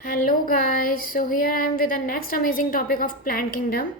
Hello guys, so here I am with the next amazing topic of plant kingdom.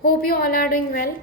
Hope you all are doing well.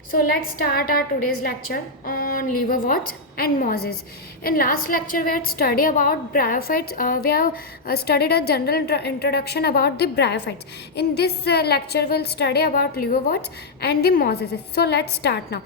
So let's start our today's lecture on liverworts and mosses. In last lecture we had studied about bryophytes. We have studied a general introduction about the bryophytes. In this lecture we'll study about liverworts and the mosses. So let's start now.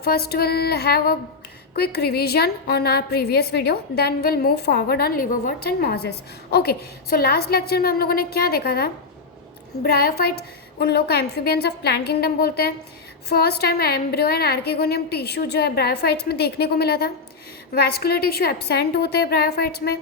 First we'll have a quick revision on our previous video, then we'll move forward on liverworts and mosses. Okay so last lecture में हम लोगों ने क्या देखा था? Bryophytes उन लोग का एम्फीबियंस ऑफ प्लांट किंगडम बोलते हैं. First time embryo and archegonium tissue जो है ब्रायोफाइट्स में देखने को मिला था. वैस्कुलर टिश्यू एब्सेंट होते हैं ब्रायोफाइट्स में.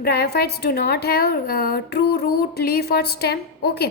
Bryophytes do not have true root leaf और stem. Okay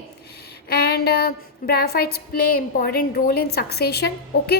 and bryophytes play important role in succession. Okay,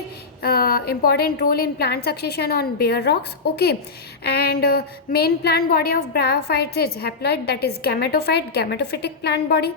important role in plant succession on bare rocks. Okay, and main plant body of bryophytes is haploid, that is gametophyte, gametophytic plant body,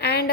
and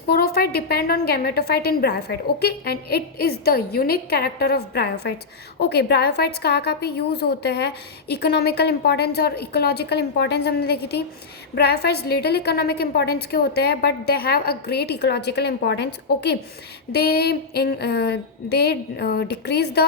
sporophyte depend on gametophyte in bryophyte. Okay, and it is the unique character of bryophytes. Okay, bryophytes कहाँ कहाँ पे use होते हैं. Economical importance और ecological importance हमने देखी थी. Bryophytes little economic importance के होते हैं but they have a great ecological importance. Okay, they decrease the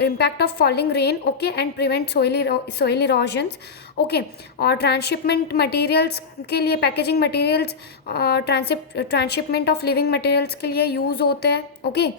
impact of falling rain. Okay, and prevent soil erosions. Okay और ट्रांसशिपमेंट मटेरियल्स के लिए, packaging materials, transshipment of living materials के लिए use होते हैं. ओके,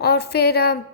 और फिर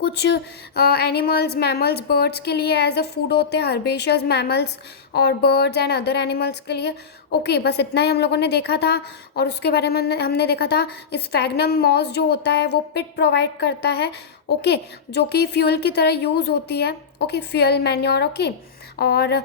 कुछ एनिमल्स, मैमल्स, बर्ड्स के लिए एज अ फूड होते हैं. हर्बेशियस मैमल्स और बर्ड्स एंड अदर एनिमल्स के लिए. ओके, बस इतना ही हम लोगों ने देखा था. और उसके बारे में हमने देखा था स्फैग्नम मॉस जो होता है वो पिट प्रोवाइड करता है. ओके, जो कि फ्यूल की तरह यूज़ होती है. Okay, fuel manure. ओके, और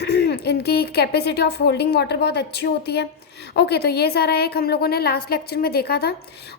इनकी कैपेसिटी ऑफ होल्डिंग वाटर बहुत अच्छी होती है. ओके, तो ये सारा एक हम लोगों ने लास्ट लेक्चर में देखा था.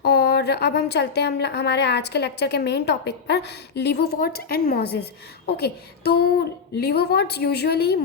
और अब हम चलते हैं हमारे आज के लेक्चर के मेन टॉपिक पर, लिवरवर्ट्स एंड मॉसेस. ओके, तो liverworts usually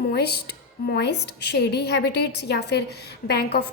moist shady habitats या फिर bank of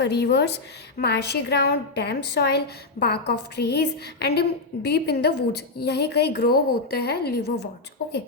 rivers, marshy ground, damp soil, bark of trees and deep in the woods, यहीं कहीं ग्रो होते हैं लिवरवर्ट्स. ओके,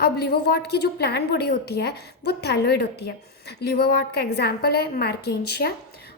अब लिवरवर्ट की जो प्लांट बॉडी होती है वो थैलोइड होती है. लिवरवर्ट का एग्जाम्पल है मार्केंशिया.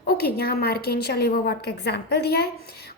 ओके, यहाँ मार्केंशिया लिवरवर्ट का एग्जाम्पल दिया है.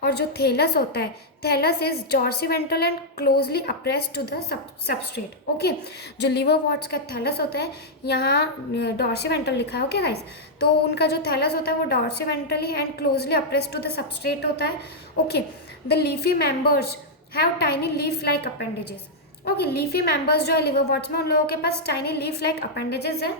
और जो थैलस होता है, thallus is dorsiventral and closely appressed to the substrate. Okay, जो लिवरवर्ट्स का थैलस होता है, यहाँ डॉर्सिवेंट्रल लिखा है. ओके गाइस, तो उनका जो थैलस होता है वो dorsiventrally and closely appressed to the substrate होता है. Okay, the leafy members have tiny leaf like appendages. Okay, leafy members जो है लिवरवर्ट्स में, उन लोगों के पास टाइनी लीफ लाइक अपेंडेजेस है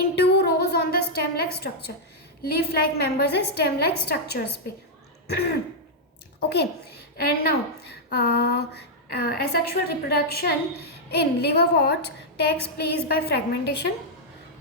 in two rows on the stem like structure. Leaf like members है stem like structures पे. Okay, and now asexual reproduction in liverworts takes place by fragmentation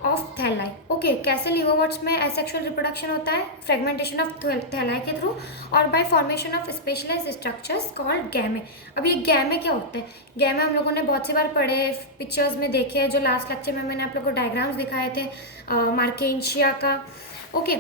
of thalli. Okay, कैसे liverworts में asexual reproduction होता है? Fragmentation of थैलाई के through और by formation of specialised structures called gemmae. अब ये गैमे क्या होते हैं? गैमे हम लोगों ने बहुत सी बार पढ़े, पिक्चर्स में देखे, जो लास्ट लेक्चर में मैंने आप लोगों को डायग्राम्स दिखाए थे मार्केंशिया का. ओके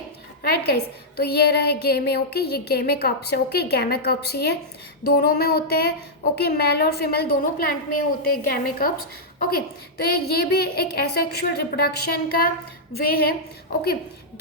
राइट गाइस, तो ये रहे गैमे. ओके, ये गैमे कप्स है. ओके, गैमे कप्स ये दोनों में होते हैं. ओके, मेल और फीमेल दोनों प्लांट में होते हैं गैमे कप्स. ओके, तो ये भी एक एसेक्सुअल रिप्रोडक्शन का वे है. ओके,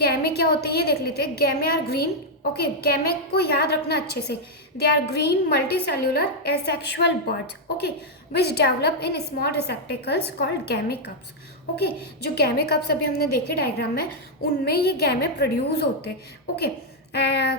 गैमे क्या होते हैं ये देख लेते हैं. Gemmae are green. Okay, gemmae को याद रखना अच्छे से. They are green multicellular asexual buds. Okay, which develop in small receptacles called gemmae cups. Okay, जो गैमे कप्स अभी हमने देखे डायग्राम में, उनमें ये गैमे प्रोड्यूस होते हैं. Okay,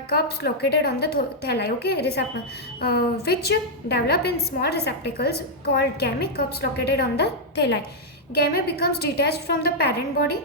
cups located on the thalli. Okay, which develop in small receptacles called gamete cups located on the thalli. Gamete becomes detached from the parent body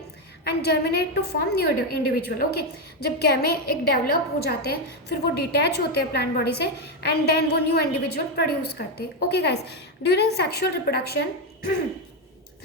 and germinate to form new individual. Okay, जब गैमे एक develop हो जाते हैं फिर वो detach होते हैं plant body से एंड देन वो न्यू इंडिविजुअल प्रोड्यूस करते हैं. Okay guys, during sexual reproduction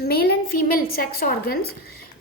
male and female sex organs,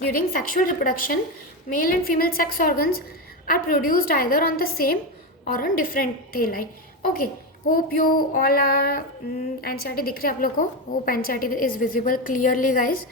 during sexual reproduction male and female sex organs are produced either on the same or on different thalli. Okay, hope you all are NCERT दिख रहे हैं आप लोग को. hope NCERT is visible clearly guys.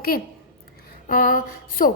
Okay, सो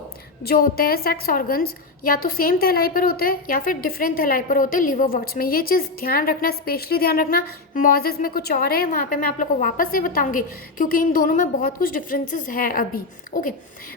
जो होते हैं sex organs, या तो सेम थैलाई पर होते हैं या फिर डिफरेंट थैलाई पर होते हैं लिवरवॉर्ट्स में। ये चीज़ ध्यान रखना, स्पेशली ध्यान रखना। मॉजेस में कुछ और है, वहाँ पे मैं आप लोग को वापस से बताऊंगी, क्योंकि इन दोनों में बहुत कुछ डिफरेंसेस है अभी। ओके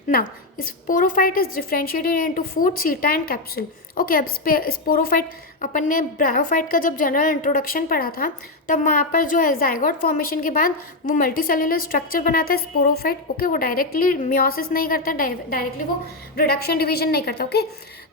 ना, sporophyte is differentiated into food, seta and capsule. Okay, अब स्पोरोफाइट, अपन ने ब्रायोफाइट का जब जनरल इंट्रोडक्शन पढ़ा था, तब वहाँ पर जो है जाइगोट फॉर्मेशन के बाद वो मल्टीसेल्युलर स्ट्रक्चर बनाता है स्पोरोफाइट। ओके, वो डायरेक्टली मियोसिस नहीं करता, डायरेक्टली वो रिडक्शन डिवीजन नहीं करता। ओके,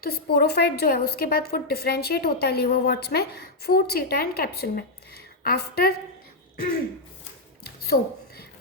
तो स्पोरोफाइट जो है उसके बाद वो डिफ्रेंशिएट होता है लिवरवॉर्ट्स में, फूड, सीटा एंड कैप्सूल में। After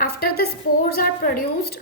after the spores are produced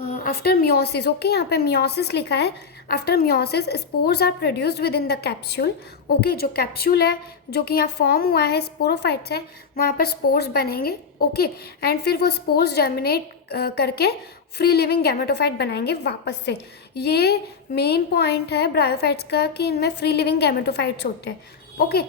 after meiosis. Okay, यहाँ पे मियोसिस लिखा है। After meiosis spores are produced within the capsule. Okay, जो कैप्सूल है जो कि यहाँ फॉर्म हुआ है स्पोरोफाइट से, वहाँ पर स्पोर्स बनेंगे। ओके, एंड फिर वो स्पोर्स जर्मिनेट करके फ्री लिविंग गैमेटोफाइट बनाएंगे वापस से। ये मेन पॉइंट है ब्रायोफाइट्स का कि इनमें फ्री लिविंग गैमेटोफाइट्स होते हैं। ओके,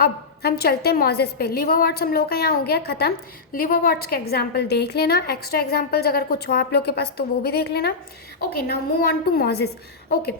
अब हम चलते हैं मॉजेस पे। लिवरवॉर्ट्स हम लोग का यहाँ हो गया ख़त्म। लिवरवॉर्ट्स के एग्जाम्पल देख लेना, एक्स्ट्रा एग्जाम्पल्स अगर कुछ हो आप लोग के पास तो वो भी देख लेना। Okay, now move on to mosses. Okay,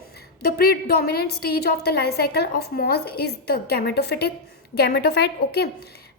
the predominant stage of the life cycle of moss is the gametophyte. Okay,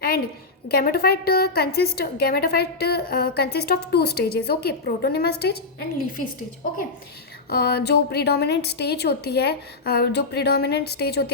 and gametophyte consist of two stages. Okay, protonema stage and leafy stage. Okay, जो predominant stage होती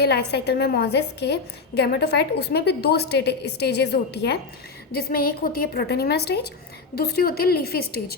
है life cycle में mosses के gametophyte, उसमें भी दो stages होती है, जिसमें एक होती है प्रोटोनिमा स्टेज, दूसरी होती है leafy stage.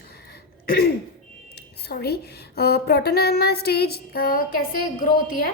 Sorry, protonema stage कैसे ग्रो होती है,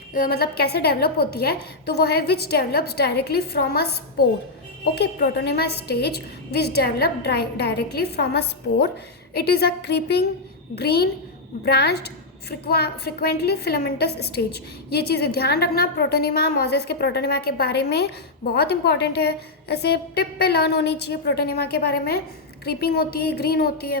मतलब कैसे डेवलप होती है, तो वो है which develops directly from a spore. Okay, protonema stage which develop directly from a spore. It is a creeping green branched frequently filamentous stage. ये चीज़ें ध्यान रखना प्रोटोनिमा, मॉजेस के प्रोटोनिमा के बारे में, बहुत इंपॉर्टेंट है, ऐसे टिप पे लर्न होनी चाहिए प्रोटोनिमा के बारे में। क्रीपिंग होती है, ग्रीन होती है,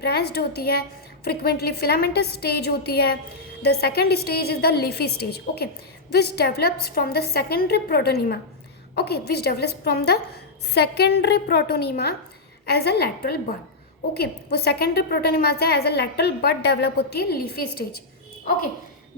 ब्रांच्ड होती है, फ्रिक्वेंटली फिलामेंटस स्टेज होती है। The second stage is the leafy stage. Okay, which develops from the secondary protonema. Okay, which develops from the secondary protonema as a lateral bud. Okay, वो secondary protonema से as a lateral bud develop होती है leafy stage. Okay,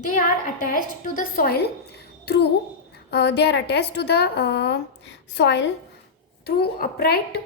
they are attached to the soil through through upright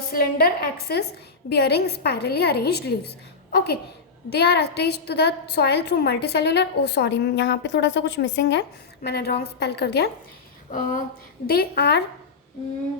cylinder axis bearing spirally arranged leaves. Okay, they are attached to the soil through multicellular, oh sorry, यहाँ पे थोड़ा सा कुछ missing है, मैंने wrong spell कर दिया।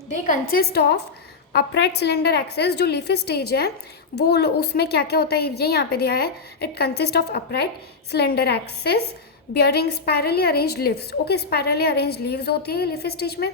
they consist of upright cylinder axes. जो लीफी स्टेज है वो उसमें क्या क्या होता है ये यहाँ पे दिया है। It consist of upright cylinder axes bearing spirally arranged leaves. Okay, spirally arranged leaves होती है लीफी स्टेज में।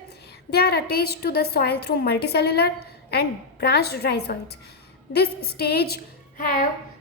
They are attached to the soil through multicellular and branched rhizoids.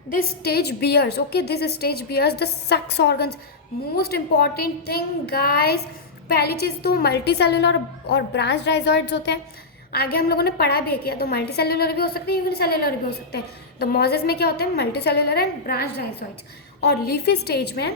this stage bears, okay, this stage bears the sex organs. Most important thing guys, पहली चीज़ तो multi cellular और branch rhizoids होते हैं। आगे हम लोगों ने पढ़ा भी है किया, तो मल्टी सेलुलर भी हो सकते हैं, यूनिसेलुलर भी हो सकते हैं। तो मॉजेस में क्या होते हैं, multi cellular and branch rhizoids. और लीफी स्टेज में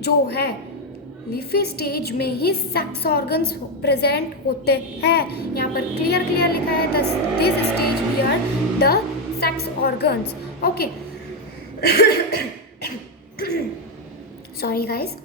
जो है, लीफी स्टेज में ही सेक्स ऑर्गन्स प्रेजेंट होते हैं। यहाँ पर क्लियर लिखा है this stage bear the sex organs. Okay. Sorry guys.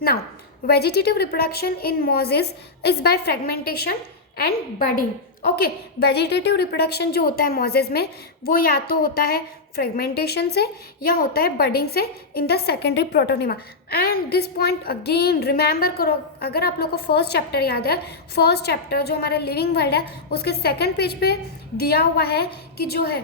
Now vegetative reproduction in mosses is by fragmentation and budding. Okay, vegetative reproduction जो होता है मॉजेस में वो या तो होता है फ्रेगमेंटेशन से या होता है बडिंग से in the secondary protonema. And this point again remember करो, अगर आप लोग को फर्स्ट चैप्टर याद है, फर्स्ट चैप्टर जो हमारा लिविंग वर्ल्ड है उसके सेकेंड पेज पे दिया हुआ है कि जो है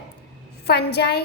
फंजाई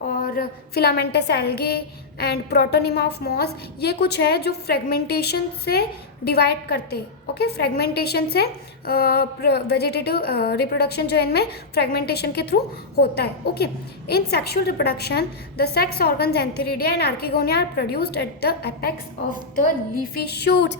और filamentous algae and protonema of moss, ये कुछ है जो फ्रेगमेंटेशन से डिवाइड करते हैं। ओके, फ्रेगमेंटेशन से वेजिटेटिव रिप्रोडक्शन जो है इनमें फ्रेगमेंटेशन के थ्रू होता है। Okay, in sexual reproduction the sex organs antheridia and archegonia are produced at the apex of the leafy shoots.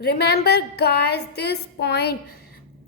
Remember guys this point,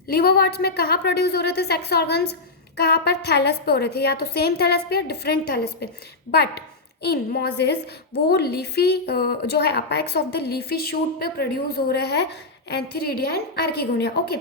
liverworts में कहाँ प्रोड्यूस हो रहे थे सेक्स ऑर्गन्स, कहाँ पर, थैलस पे हो रहे थे, या तो सेम थैलस पे या डिफरेंट थैलस पे। बट इन मॉजेस वो लीफी जो है apex of the leafy shoot पे प्रोड्यूस हो रहा है antheridia and archegonia. Okay,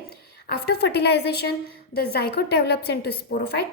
after fertilization the zygote develops into sporophyte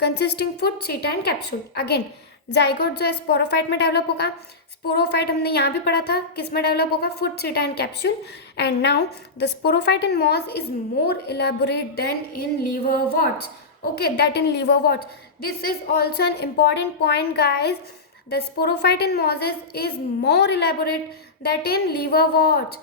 consisting food, seta and capsule. Again zygote जो है स्पोरोफाइट में डेवलप होगा। स्पोरोफाइट हमने यहाँ भी पढ़ा था, किस में डेवलप होगा, foot, seta and capsule. And now the sporophyte in moss is more elaborate than in liverworts. Okay, that in liverworts. This is also an important point, guys. The sporophyte in mosses is more elaborate than in liverworts.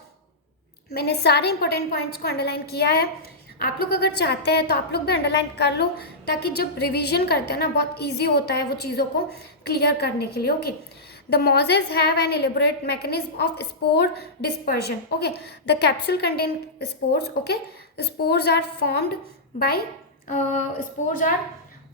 मैंने सारे important points को underline किया है। आप लोग अगर चाहते हैं तो आप लोग भी अंडरलाइन कर लो, ताकि जब रिवीजन करते हैं ना बहुत इजी होता है वो चीज़ों को क्लियर करने के लिए। Okay, the mosses have an elaborate mechanism of spore dispersion. Okay, the capsule contain spores. Okay, spores are formed by spores are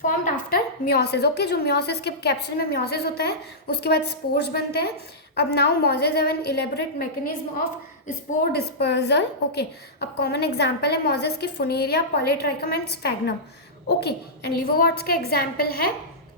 formed after meiosis. Okay, जो मियोसिस के कैप्सूल में मियोसिस होता है उसके बाद स्पोर्स बनते हैं। अब now mosses have an elaborate mechanism of spore dispersal. Okay, अब कॉमन एग्जाम्पल है मॉजेज के Funaria, Polytrichum and Sphagnum. Okay, and liverworts का एग्जाम्पल है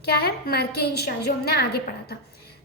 क्या है, मर्केंशिया, जो हमने आगे पढ़ा था।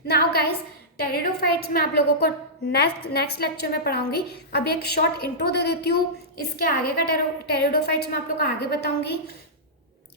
नाउ गाइस, टेरिडोफाइट्स में आप लोगों को नेक्स्ट लेक्चर में पढ़ाऊंगी। अभी एक शॉर्ट इंट्रो दे देती हूँ, इसके आगे का टेरिडोफाइट्स में आप लोग को आगे बताऊंगी।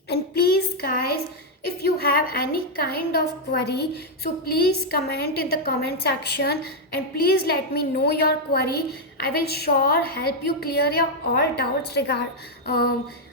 And please guys, if you have any kind of query, so please comment in the comment section and please let me know your query. I will sure help you clear your all doubts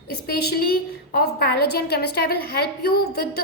especially of biology and chemistry. I will help you with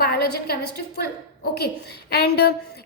biology and chemistry full. Okay, and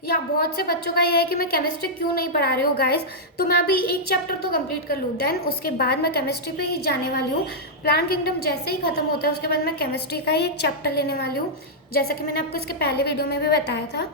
या बहुत से बच्चों का ये है कि मैं chemistry क्यों नहीं पढ़ा रही हूँ गाइस, तो मैं अभी एक चैप्टर तो कंप्लीट कर लूँ, देन उसके बाद मैं केमिस्ट्री पे ही जाने वाली हूँ। प्लांट किंगडम जैसे ही खत्म होता है उसके बाद मैं केमिस्ट्री का ही एक चैप्टर लेने वाली हूँ, जैसा कि मैंने आपको इसके पहले वीडियो में भी बताया था।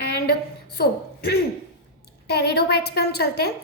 एंड सो टेरिडोफाइट्स पे हम चलते हैं।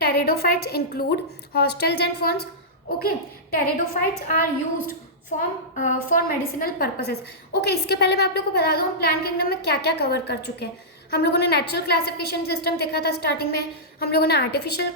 Pteridophytes include horsetails and ferns. Okay, pteridophytes are used for medicinal purposes. Okay, इसके पहले मैं आप लोग को बता दूँ हम प्लांट किंगडम में क्या क्या कवर कर चुके हैं। हम लोगों ने नेचुरल क्लासिफिकेशन सिस्टम देखा था स्टार्टिंग में, हम लोगों ने आर्टिफिशियल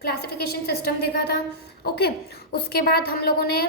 क्लासिफिकेशन सिस्टम देखा था। ओके, उसके बाद हम लोगों ने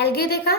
एल्गे देखा।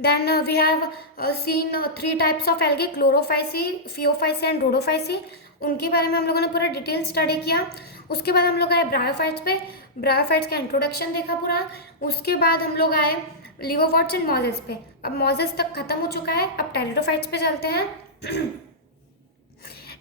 Then we have seen 3 types of algae, chlorophyceae, phaeophyceae and rhodophyceae. उनके बारे में हम लोगों ने पूरा डिटेल स्टडी किया। उसके बाद हम लोग आए ब्रायोफाइट्स पे, ब्रायोफाइट्स का इंट्रोडक्शन देखा पूरा। उसके बाद हम लोग आए लिवरवर्ट्स एंड मॉजेस पे। अब मॉजेस तक खत्म हो चुका है, अब टेरिडोफाइट्स पे चलते हैं।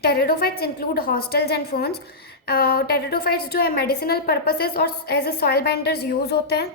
Pteridophytes include horsetails and ferns. Pteridophytes जो है मेडिसिनल पर्पसेस और as a soil binders use होते हैं।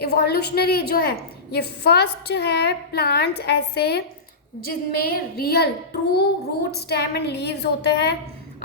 इवोल्यूशनरी जो है ये फर्स्ट है प्लांट्स ऐसे जिनमें real true root, stem and leaves होते हैं।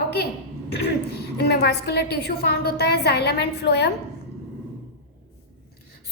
ओके, इनमें वास्कुलर टिश्यू फाउंड होता है, xylem and phloem.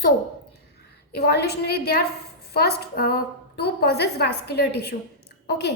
So evolutionary they are first to possess vascular tissue. Okay.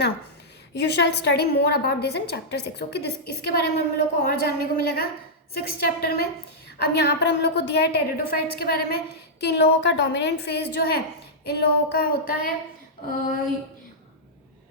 Now you shall study more about this in chapter 6. Okay, इसके बारे में हम लोग को और जानने को मिलेगा 6 चैप्टर में। अब यहाँ पर हम लोग को दिया है टेरिडोफाइट्स के बारे में कि इन लोगों का डोमिनेंट फेज जो है इन लोगों का होता है।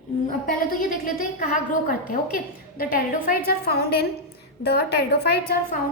पहले तो ये देख लेते हैं कहाँ ग्रो करते हैं। Okay, the pteridophytes are found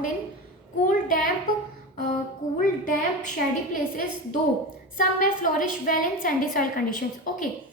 in cool damp shady places, though some may flourish well in sandy soil conditions. Okay,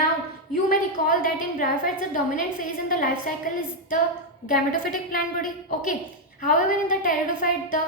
now you may recall that in bryophytes the dominant phase in the life cycle is the gametophytic plant body. Okay, however in the pteridophyte the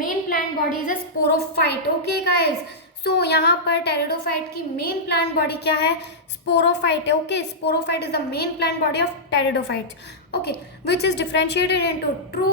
main plant body is a sporophyte. Okay guys, so यहाँ पर pteridophyte की main plant body क्या है, sporophyte है। ओके, sporophyte is the main plant body of pteridophytes. Okay, which is differentiated into true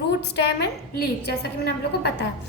root, stem and leaf, जैसा कि मैंने आप लोगों को बताया।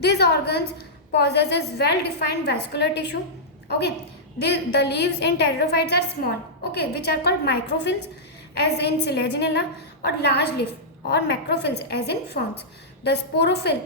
This organs possesses well defined vascular tissue. Okay, the leaves in pteridophytes are small, okay, which are called microphylla as in Selaginella, or large leaf or macrophylla as in ferns. The sporophyll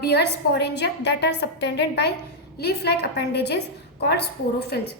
bears sporangia that are subtended by leaf like appendages called sporophylls.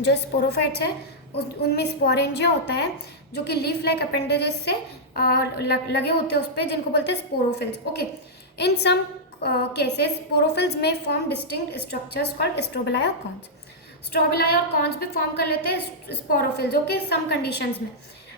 जो sporophytes है उनमें sporangia होता है जो कि leaf like appendages से लगे होते हैं उस पर, जिनको बोलते हैं sporophylls. Okay, in some cases sporophylls में form distinct structures called strobili और कॉन्स। स्ट्रोबिलाई और कॉन्स भी फॉर्म कर लेते हैं स्पोरोफिल्स, ओके, सम कंडीशंस में।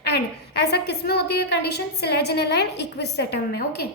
एंड ऐसा किस में होती है कंडीशन, सिलेजिनेला एंड इक्विसेटम में। Okay,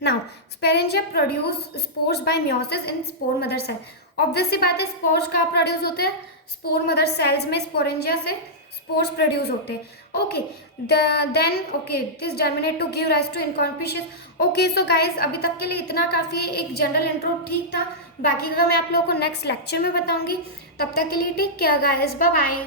now sporangia produce spores by meiosis in spore mother cell. Obviously बात है, स्पोर्स कहाँ प्रोड्यूस होते हैं, स्पोर मदर सेल्स में स्पोरेंजिया से। स्पोर्स प्रोड्यूस होते हैं। Okay, then okay this germinate to give rise to inconspicuous. Okay so guys अभी तक के लिए इतना काफ़ी है, एक जनरल इंट्रो ठीक था, बाकी का मैं आप लोगों को नेक्स्ट लेक्चर में बताऊंगी। तब तक के लिए take care guys, bye bye.